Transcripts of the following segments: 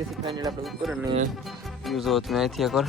જશે ફાઇનલ આપણે ઉપર અને યુઝ હોત મેં અહીંથી એકવાર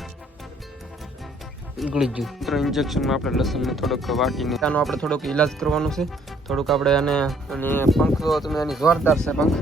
નીકળી ગયું. મિત્રો ઇન્જેક્શનમાં આપણે લસણને થોડોક વાટીને આનો આપણે થોડોક ઈલાજ કરવાનું છે. થોડુંક આપણે અને પંખ તો તમે એની જોરદાર છે પંખ.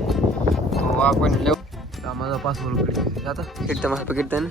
તો આ કોઈને લેવું આમાં તો પાછું ઓલું પડી ગયું જાતો ખેડ તમારે પકડી દે ને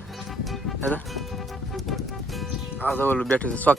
દાદા. આ તો ઓલું બેઠું છે સ્વાગ.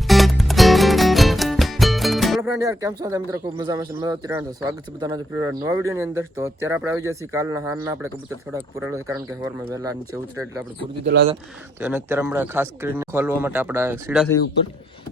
હેલો ફ્રેન્ડ યાર કેમ છો મિત્રો? ખૂબ મજામાં છે. મજા અત્યારે સ્વાગત છે બધાના નવા વિડીયોની અંદર. તો અત્યારે આપણે આવી જઈએ કાલના હાલના આપણે કબૂતર થોડાક પૂરેલો છે કારણ કે સવારમાં વહેલા નીચે ઉતરે એટલે આપણે પૂરી દીધેલા હતા. તો એને અત્યારે હમણાં ખાસ કરીને ખોલવા માટે આપણે સીડા થઈ ઉપર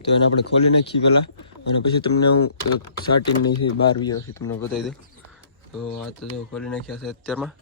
તો એને આપણે ખોલી નાખીએ પહેલાં અને પછી તમને હું સ્ટાર્ટિંગની બહાર વ્યો છે તમને બતાવી દઉં. તો આ તો જો ખોલી નાખ્યા છે અત્યારમાં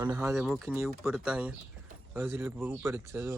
અને હા જે મુખીની ઉપર હતા અહીંયા હજી લગભગ ઉપર જ છે. જો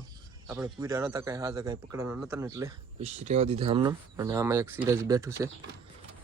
આપણે પૂરા નહોતા કાંઈ હાથે કાંઈ પકડવાના નહોતા ને એટલે પછી રહેવા દીધા આમને. અને આમાં એક સિરાજ બેઠું છે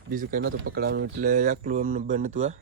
બીજું કંઈ નહોતું પકડવાનું એટલે એકલું અમને બંધ હતું. આ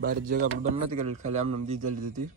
બહાર જગ્યા આપણે બંધ નથી કરેલી ખાલી આમને દીધેલી હતી.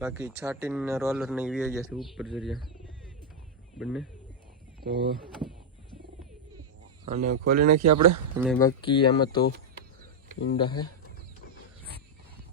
બાકી છાટીને રોલર ને એવી ગયા છે ઉપર જરિયા બંને. તો અને ખોલી નાખીએ આપણે અને બાકી આમાં તો ઈંડા છે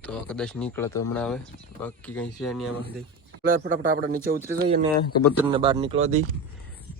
તો કદાચ નીકળે તો હમણાં આવે બાકી કંઈ છે નહીં આમાં દઈ. ફટાફટ આપણે નીચે ઉતરી જઈએ અને કબૂતરને બહાર નીકળવા દઈ.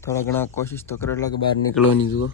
થોડા ઘણા કોશિશ તો કરેલા કે બહાર નીકળવાની જુઓ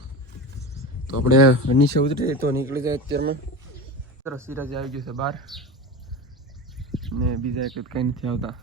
તો આપણે નીચે ઉતરીએ તો નીકળી જાય. અત્યારમાં સરસ સિરાજ આવી ગયું છે બહાર ને બીજા એક કંઈ નથી આવતા.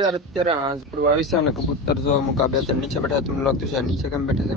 યાર અત્યારે હાંસ પડવા આવી છે અને કબૂતર જો અમુક આ બે ત્રણ નીચે બેઠા તમને લાગતું છે નીચે કેમ બેઠા છે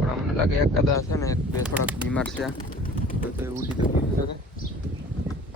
પણ અમને લાગે એકાદા છે ને બે થોડાક બીમાર છે તો તે ઉડી તો શકે.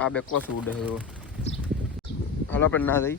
આ બે કોશું ઉડે છે હાલ આપણે ના જઈ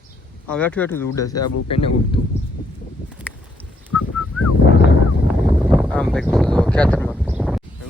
આ બેઠું બેઠું જ ઉડે છે. આ બહુ કઈને ઉડતું આમ બેઠું તો ખેતરમાં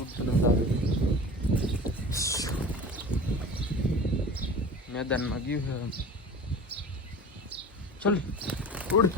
ઉડતું મેદાનમાં ગયું છે. ચલ ઉડ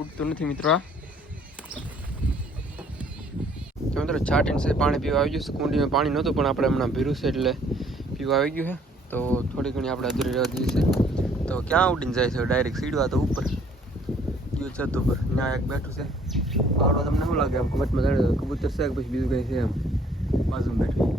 ઉડતું નથી મિત્રો. આ મિત્રો છાટીને છે પાણી પીવા આવી ગયું છે. કુંડીમાં પાણી નહોતું પણ આપણે હમણાં ભીરું છે એટલે પીવા આવી ગયું છે. તો થોડી ઘણી આપણે અધૂરી રહેવા દીધી છે. તો ક્યાં ઉડીને જાય છે ડાયરેક્ટ સીડવા તો ઉપર ગયું છત ઉપર ત્યાં એક બેઠું છે. પાવડો તમને શું લાગે આમ કમેન્ટમાં જાણે કબૂતર છે કે પછી બીજું કંઈ છે એમ બાજુમાં બેઠું.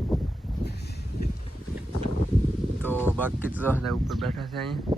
તો બાકી તો ઉપર બેઠા છે અહીંયા.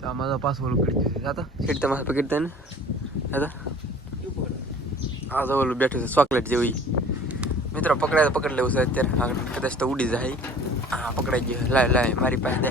તો આમાં તો પાછું ઓલું પડી ગયું છે જાતો ખેડ તમારે પકડી દે ને દાદા. આ તો ઓલું બેઠું છે ચોકલેટ જેવું મિત્રો. પકડાય તો પકડી લેવું છે અત્યારે કદાચ તો ઉડી જાય. હા પકડાઈ ગયું. લાય મારી પાસે દે.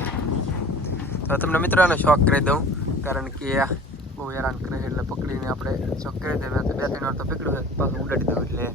તો તમને મિત્રો આનો શોખ કરી દઉં કારણ કે આ બહુ હેરાન કરે એટલે પકડીને આપણે શોખ કરી દઈએ. બે ત્રણ વાર તો પકડ્યું હોય પાછું ઉડાડી દઉં એટલે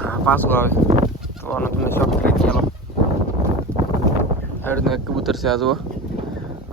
હા પાછું આવે તો આનો તમને શોખ કરી દઈએ. ચાલો એક કબૂતર છે આ જુઓ.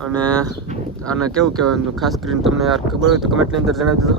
અને આને કેવું કહેવાય ખાસ કરીને તમને યાર ખબર હોય તો કમેન્ટની અંદર જણાવી દીધો.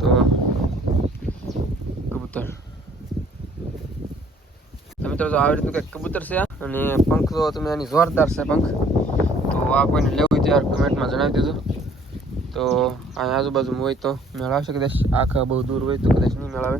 તો કબૂતર મિત્રો તો આવી રીતનું કંઈક કબૂતર છે અને પંખ તો તમે એની જોરદાર છે પંખ. તો આ કોઈને લેવું હોય ત્યારે કમેન્ટમાં જણાવી દીધો. તો અહીંયા આજુબાજુમાં હોય તો મેળવશે કદાચ આખા બહુ દૂર હોય તો કદાચ નહીં મેળવે.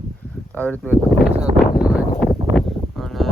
તો આવી રીતનું એક કબૂતર છે અને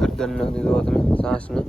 ગરદનને દીધો તમે સાસને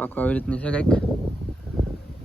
આંખો આવી રીતની છે કંઈક.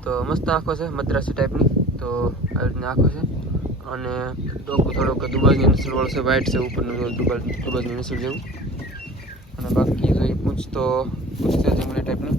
તો મસ્ત આંખો છે મદ્રાસી ટાઈપની. તો આવી રીતની આંખો છે અને ડોકું થોડોક દુબાજની નસલવાળો છે. વ્હાઈટ છે ઉપરનું દુબાજની નસલ જેવું. અને બાકી તો એ પૂછ છે જંગલી ટાઈપની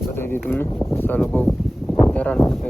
બતાવી દીધી તમને. ચાલો બહુ હેરાન છે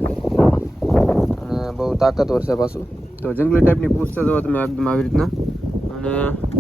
અને બહુ તાકાતવર છે પાછું. તો જંગલી ટાઈપની પૂછ છે જો તમે એકદમ આવી રીતના. અને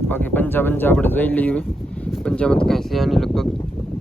બાકી પંજા આપણે જોઈ લઈએ પંજામાં તો કાંઈ છે નહીં લગભગ,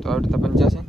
તો આવી રીતના પંજા છે.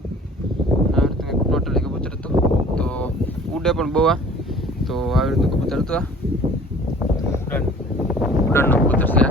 આવી રીતના ટોટલી કબૂતર હતું, તો ઉડે પણ બહુ. તો આવી રીતનું કબૂતર હતું. ઉડાનનું કબૂતર છે.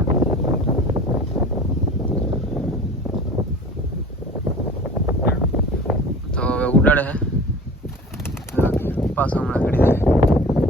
તો હવે ઉડાડે છે પાછો, હમણાં ઘડી જાય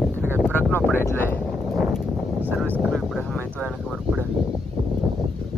એટલે કાંઈ ફરક ન પડે, એટલે સર્વિસ કરવી પડે સમય તો એને ખબર પડે.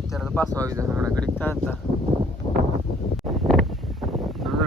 અત્યારે તો પાછો આવી જાય, હમણાં ઘડીક ત્યાં હતા.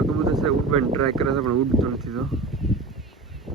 કબૂતર છે ઉડવાની ટ્રાય કરે છે પણ ઉડતું નથી. તો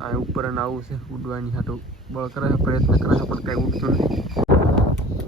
આ ઉપર અને આવું છે ઉડવાની હાટું બળ કરે છે, પ્રયત્ન કરે છે પણ કાંઈ ઉડતું નથી.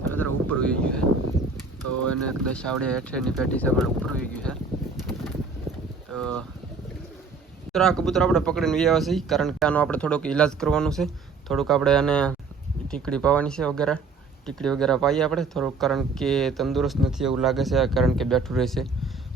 અત્યારે ઉપર ઉઈ ગયું છે, તો એને કદાચ આવડે હેઠળની પેટી છે પણ ઉપર ઉઈ ગયું છે. તો આ કબૂતર આપણે પકડીને વ્યાવા છીએ, કારણ કે આનો આપણે થોડોક ઈલાજ કરવાનું છે. થોડુંક આપણે એને ટીકડી પાવાની છે વગેરે, ટીકડી વગેરે પાઈએ આપણે થોડુંક, કારણ કે તંદુરસ્ત નથી એવું લાગે છે, કારણ કે બેઠું રહેશે.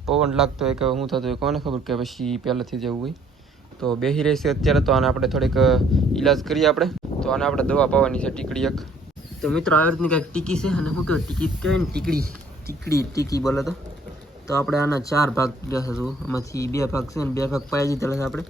પવન લાગતો હોય કે શું થતું હોય કોને ખબર, કે પછી પહેલાંથી જવું હોય તો બેસી રહેશે. અત્યારે તો આને આપણે થોડીક ઈલાજ કરીએ આપણે. તો આને આપણે દવા પાવાની છે ટીકડી એક. તો મિત્રો આવી રીતની કાંઈક ટીકી છે, અને શું કહેવાય ટીકી કહેવાય ને, ટીકી બોલે તો આપણે આના 4 ભાગ બેસે તો આમાંથી 2 ભાગ છે ને 2 ભાગ પાઈ દીધેલા છે આપણે.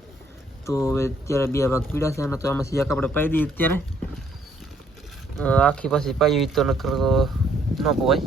તો હવે અત્યારે 2 ભાગ પીડા છે આના, તો આમાંથી એક આપણે પાઈ દઈએ અત્યારે. આખી પાછી પાઈ તો નકર તો ન પોવાય,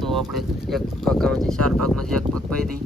તો આપણે 1 ભાગમાંથી 4 ભાગમાંથી 1 ભાગ પાઈ દઈએ.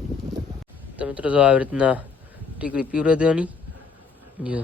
તો મિત્રો જો આવી રીતના ટીકડી પીવડાવી દેવાની. જો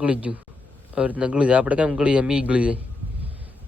ગળી ગયું, આવી રીતના ગળી જાય. આપણે કેમ ગળી જાય, ગળી જાય.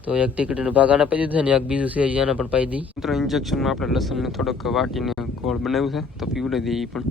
તો એક ટીકડીનો ભાગ આને પાઈ દીધો ને એક બીજું છે આને પણ પાઈ દઈ. મિત્રો ઇન્જેક્શનમાં આપણે લસણને થોડોક વાટીને ગોળ બનાવ્યું છે, તો પીવડાવી દઈએ પણ.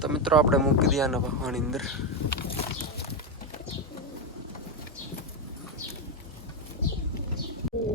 તો મિત્રો આપણે મૂકી દઈએ આના પાણી અંદર.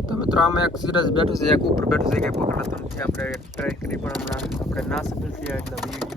તો મિત્રો આમાં એક સિરસ બેઠું છે, એક ઉપર બેઠું છે, કંઈ પકડાતો નથી. આપણે ટ્રાય કરી પણ હમણાં આપણે ના સફળ થયા એટલે બેઠું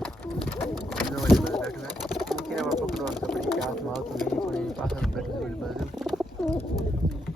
મૂકીને પકડવાનું તો પછી હાથમાં આવતું નહીં, પણ એની પાછળ બેઠું છે બાજુ.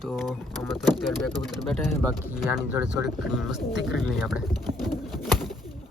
તો આમાં તો અત્યારે 2 કબૂતર બેઠા છે, બાકી આની જોડે થોડીક ઘણી મસ્તી કરી લઈએ આપણે.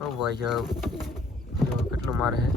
ઓ ભાઈ જો કેટલું મારે છે,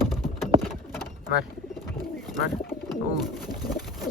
માર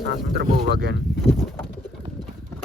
સાસ મિત્ર બહુ વાગ્યાની.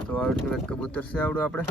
તો આવી રીતનું એક કબૂતર છે આવડું આપણે,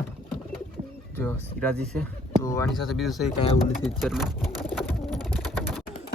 જો સિરાજી છે. તો આની સાથે બીજું સહી કાંઈ આવું નથી અત્યારમાં.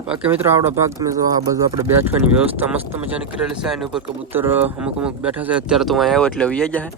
બાકી મિત્રો આવડો ભાગ તમે જો આ બધું આપણે બેઠવાની વ્યવસ્થા મસ્ત મજાની કરેલી છે. એની ઉપર કબૂતર અમુક બેઠા છે. અત્યારે તો હું આવ્યો એટલે વી જાય,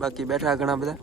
બાકી બેઠા ઘણા બધા.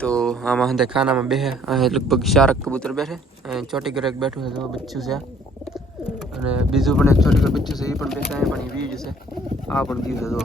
તો આમાં હંધે ખાનામાં બેસે, અહીં લગભગ 4 કબૂતર બેઠે. અહીં ચોટીગર એક બેઠું છે, તો બચ્ચું છે. અને બીજું પણ એક ચોટીગર બચ્ચું છે, એ પણ બેસે, અહીં પણ એ વી જશે. આ પણ વી છે, જો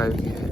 આવી ગયું.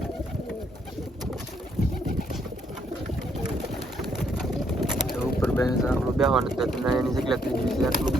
ઉપર બેસે આપણું બેવાનું હતું, એની જગ્યા થઈ ગઈ છે આટલું,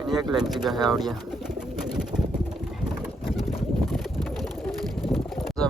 એની એકલાની જગ્યા છે આવડ્યા.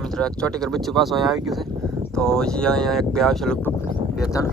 મિત્રો એક ચોટીગર બચ્ચું પાછું અહીંયા આવી ગયું છે. તો હજી અહીંયા 1 2 આવશે લગભગ 2 3.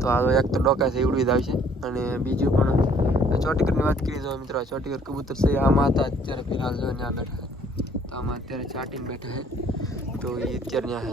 તો આ એક તો ડોકા છે એવડું જ આવશે, અને બીજું પણ ચોટીગરની વાત કરી તો મિત્રો ચોટીગર કબૂતર છે આમાં હતા. અત્યારે ફિલહાલ જો ત્યાં બેઠા છે, તો આમાં અત્યારે ચાટીને બેઠા છે. તો એ અત્યારે ત્યાં છે.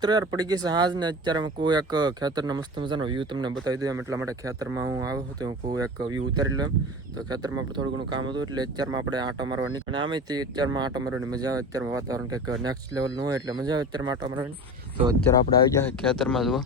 મિત્રો યાર પડી ગઈ છે હાજ ને. અત્યારે હું કોઈ એક ખેતરનો મસ્ત મજાનો વ્યૂ તમને બતાવી દઉં, એટલા માટે ખેતરમાં હું આવ્યો હતો. હું કોઈ એક વ્યૂ ઉતારી લઉં. તો ખેતરમાં આપણે થોડું ઘણું કામ હતું, એટલે અત્યારમાં આપણે આંટો મારવા નીકળે. અને આમેથી અત્યારમાં આંટો મારવાની મજા આવે. અત્યારમાં વાતાવરણ કંઈક નેક્સ્ટ લેવલનું હોય એટલે મજા આવે અત્યારમાં આંટો મારવાની. તો અત્યારે આપણે આવી ગયા ખેતરમાં જુઓ.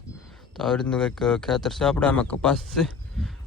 તો આવી રીતનું કંઈક ખેતર છે આપણે. આમાં કપાસ છે,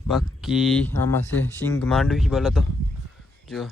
બાકી આમાં છે સિંગ માંડવી બોલા તો જો.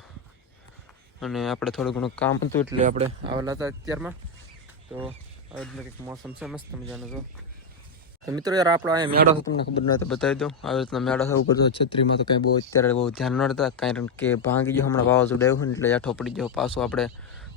અને આપણે થોડું ઘણું કામ હતું એટલે આપણે આવેલા હતા અત્યારમાં. તો આવી રીતનું કંઈક મોસમ છે મસ્ત મજાનો. જો તો મિત્રો યાર આપણો અહીંયા મેળો છે, તમને ખબર નથી બતાવી દઉં. આવી રીતના મેળો છે ઉપર. તો છત્રીમાં તો કંઈ બહુ અત્યારે બહુ ધ્યાન ન રહેતા, કારણ કે ભાંગી ગયો હમણાં વાવાઝોડું આવ્યું ને, એટલે હેઠો પડી ગયો. પાછું આપણે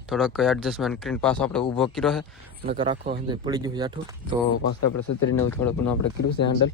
થોડોક એડજસ્ટમેન્ટ કરીને પાછો આપણે ઊભો કર્યો છે, એટલે રાખો પડી ગયું હેઠું. તો પાછું આપણે છત્રીને થોડું ઘણું આપણે કર્યું છે હેન્ડલ.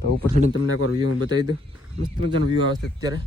તો ઉપર ચડીને તમને એકવાર વ્યૂ હું બતાવી દઉં. મસ્ત મજાનો વ્યૂ આવે છે અત્યારે.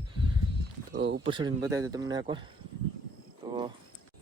તો ઉપર ચડીને બતાવી દઉં તમને એકવાર. તો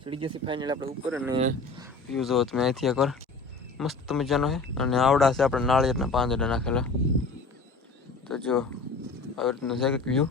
ચડી જશે ફાઇનલ આપણે ઉપર, અને વ્યૂ જોવો તમે અહીંથી એકવાર. મસ્ત મજાનો છે. અને આવડા છે આપણે નાળિયેરના પાંદડા નાખેલા. તો જો આવી રીતનું છે કંઈક વ્યૂ.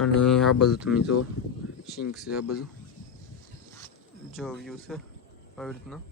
અને આ બધું તમે જો સિંગ છે, આ બધું જો વ્યૂ છે આવી રીતનું.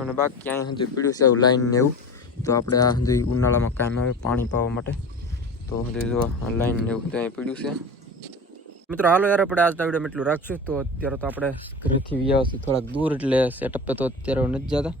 અને બાકી અહીં સુધી પીડ્યું છે એવું લાઈન ને એવું. તો આપણે આ સુધી ઉનાળામાં કામ આવે પાણી પાવા માટે. તો જો લાઈન એવું ત્યાં પડ્યું છે. મિત્રો હાલો યાર આપણે આજના વિડીયોમાં એટલું રાખશું. તો અત્યારે તો આપણે ઘરેથી વ્યા છે થોડાક દૂર, એટલે સેટઅપ તો અત્યારે નથી જતા,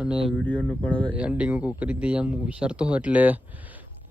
અને વિડીયોનું પણ હવે એન્ડિંગ કરી દઈએ એમ હું વિચારતો હોય, એટલે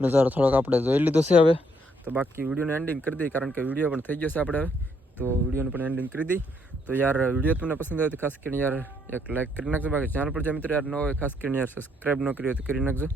નજારો થોડોક આપણે જોઈ લીધો છે હવે. તો બાકી વિડીયોનું એન્ડિંગ કરી દઈએ, કારણ કે વિડીયો પણ થઈ જશે આપણે હવે. તો વિડીયોનું પણ એન્ડિંગ કરી દઈ. તો યાર વિડીયો તમને પસંદ આવે તો ખાસ કરીને યાર એક લાઇક કરી નાખજો. બાકી ચેનલ પર જે મિત્રો યાર ન હોય ખાસ કરીને યાર સબસ્ક્રાઈબ ન કરી હોય તો કરી નાખજો.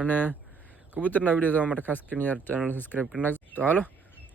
અને કબૂતરના વિડીયો જોવા માટે ખાસ કરીને યાર ચેનલ સબસ્ક્રાઈબ કરી નાખજો. તો હાલો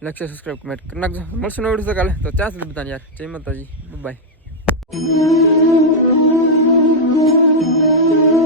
લાઈક શેર સબસ્ક્રાઈબ કમેન્ટ કરી નાખજો. મળશું નવો વિડીયો કાલે. તો ત્યાં સુધી બધાને યાર જય માતાજી, બાય.